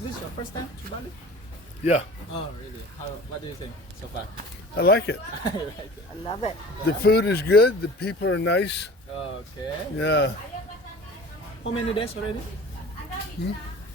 Is this your first time to Bali? Yeah, Oh, really? What do you think so far? I like it. You like it? I love it. The food is good. The people are nice. Okay. Yeah, How many days already?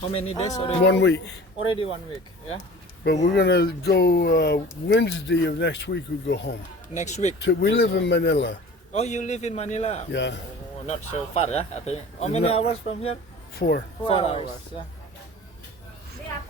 How many days already? 1 week. Already 1 week, yeah? But we're gonna go Wednesday of next week. We go home. Next week. We live in Manila. Oh, you live in Manila? Yeah, Oh, not so far, yeah? I think. How many Not- hours from here? 4. 4 hours, yeah.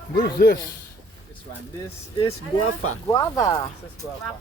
What is this? This one. This is guava. Guava. This is guava.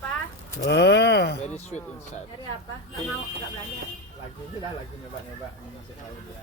Ah, Very sweet inside. Dari apa? Nggak mau, nggak belanja. Lagi ini lah, lagi nyoba-nyoba. Masih tahu dia.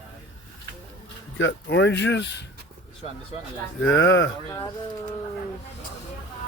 got oranges. This one, yes. Yeah,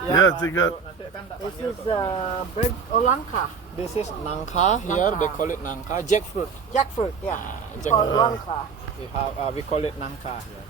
yeah. They got. This is bread olangka. This is nangka. Here they call it nangka. Jackfruit. Jackfruit, yeah. It's Jackfruit. called olangka. We call it nangka here.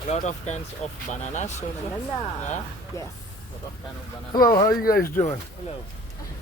A lot of kinds of bananas also. Banana. Yeah. Yes. A lot of kind of bananas. Hello, how you guys doing? Hello.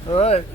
All right.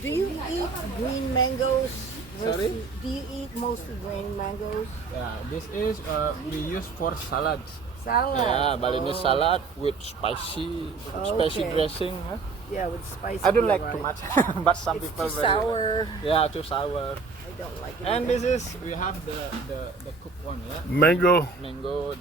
Do you eat green mangoes? Sorry? Do you eat mostly green mangoes? Yeah, this is we use for salads. Salad. Yeah, Balinese salad with spicy Okay. dressing. Huh? Yeah, with spicy. I don't like right. too much, but some It's people too very sour. Yeah, too sour. I don't like it. And either. this is we have the cooked one, yeah. Mango. Mango,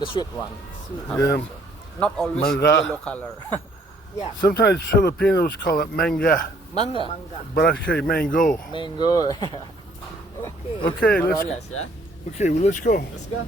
the sweet one. Sweet. Yeah. Not always Manga. yellow color. Yeah. Sometimes Filipinos call it manga, Manga. Manga. but I say mango. Mango. Okay. Okay, More or let's. less, yeah. Okay, well, let's go. Let's go.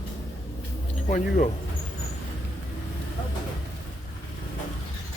Come on, you go.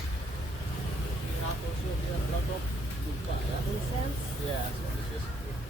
We have also here a lot of buka, yeah. Incense. Yeah, so this is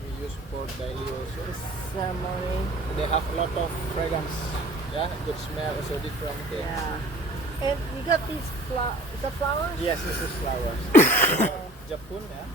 we use for daily also. Ceremony. They have a lot of fragrance. Yeah, good smell, also different things. Yeah. And you got these is that flowers? Yes, this is flowers. Japun, yeah.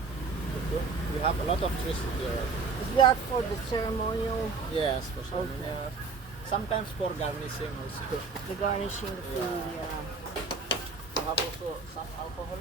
Japun. We have a lot of trees here. Is that for the ceremonial, Yes, for souvenirs. Sometimes for garnishing also. the garnishing the food? Yeah. We have also some alcohol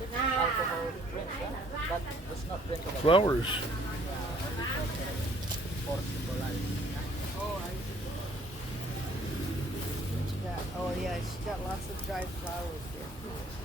drinks, yeah. But it's not drinkable. Flowers. For symbolize. Yeah. Oh yeah, she's got lots of dried flowers here.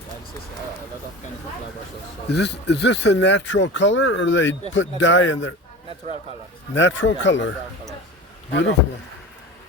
Yeah, this is a lot of kinds of flowers also. Is this the natural color, or they Yes, put natural. dye in there? Natural color. Natural Yeah, color. natural colors. Beautiful.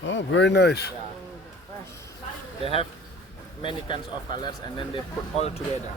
Oh, very nice. Yeah. They have many kinds of colors and then they put all together.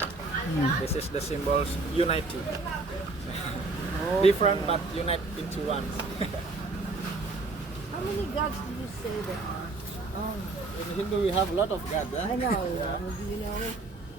This is the symbols unity. Different but unite into one. How many gods do you say there are? In Hindu we have a lot of gods. Huh? I know. Yeah. Do you know?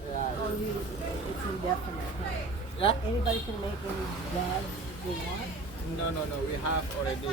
Yeah. Only it's indefinite. Yeah? Anybody can make any gods they want. No. We have already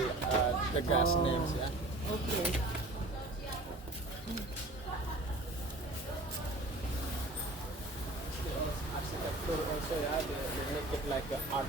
the gods' names. Yeah. Okay. Architecture also. Yeah. They make it like an art.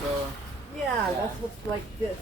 So Yeah, that's what's like this.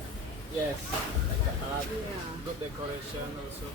yes, like an art. Yeah. Good decoration also.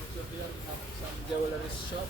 Also here we have some jewelry shop.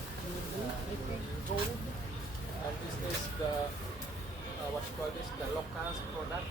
And this is the what you call this, the local product,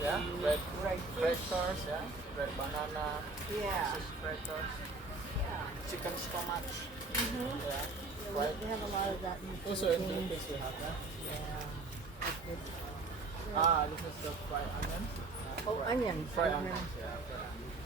yeah, red crackers, yeah, red banana, Yeah. this is crackers, chicken stomach, yeah, Yeah, they have a lot of that in the also in Philippines. Philippines we have that. Yeah. This is the fried onion. Oh, onions. Fried onions, yeah, fried onions.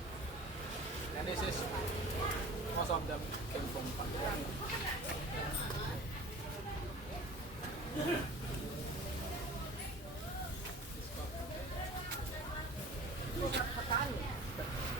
And this is, most of them came from Pakistan.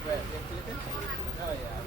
Where, in Philippines? Oh yeah.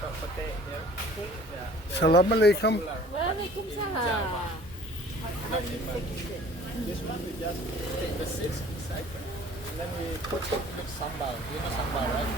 So, pate here. Yeah. Assalamualaikum. Waalaikumsalam. Not even. This one we just take the seeds inside and then we put it with sambal. You know sambal, right?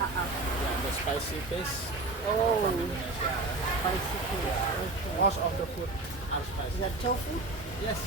Yeah, the spicy paste Oh, from Indonesia. spicy food. Okay. Most of the food are Is spicy. that tofu? Yes.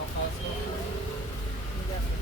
Local tofu.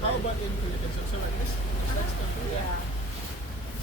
How about in Philippines also like this? That's tofu, yeah.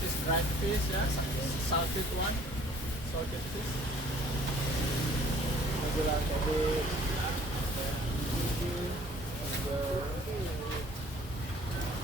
This is dried fish, yeah. Salted one. Salted fish. Regular cabbage.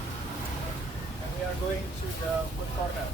And we are going to the food corner.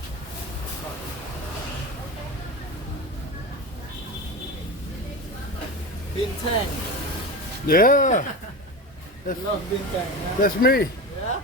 Bintang. Yeah, Love bintang. Yeah. that's me. Yeah.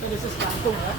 So this is kangkung, yeah?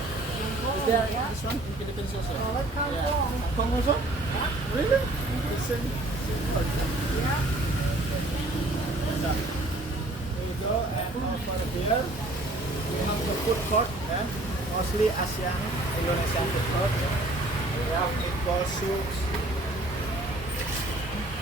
Is there this one in Philippines also? Oh, what comes Yeah. along? Kangkung also? Really? The same culture. Yeah. So, there you go, and over here we have the food court, yeah? Mostly Asian, Indonesian food court. We have meatball soups,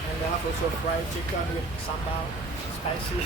and they have also fried chicken with sambal, spicy.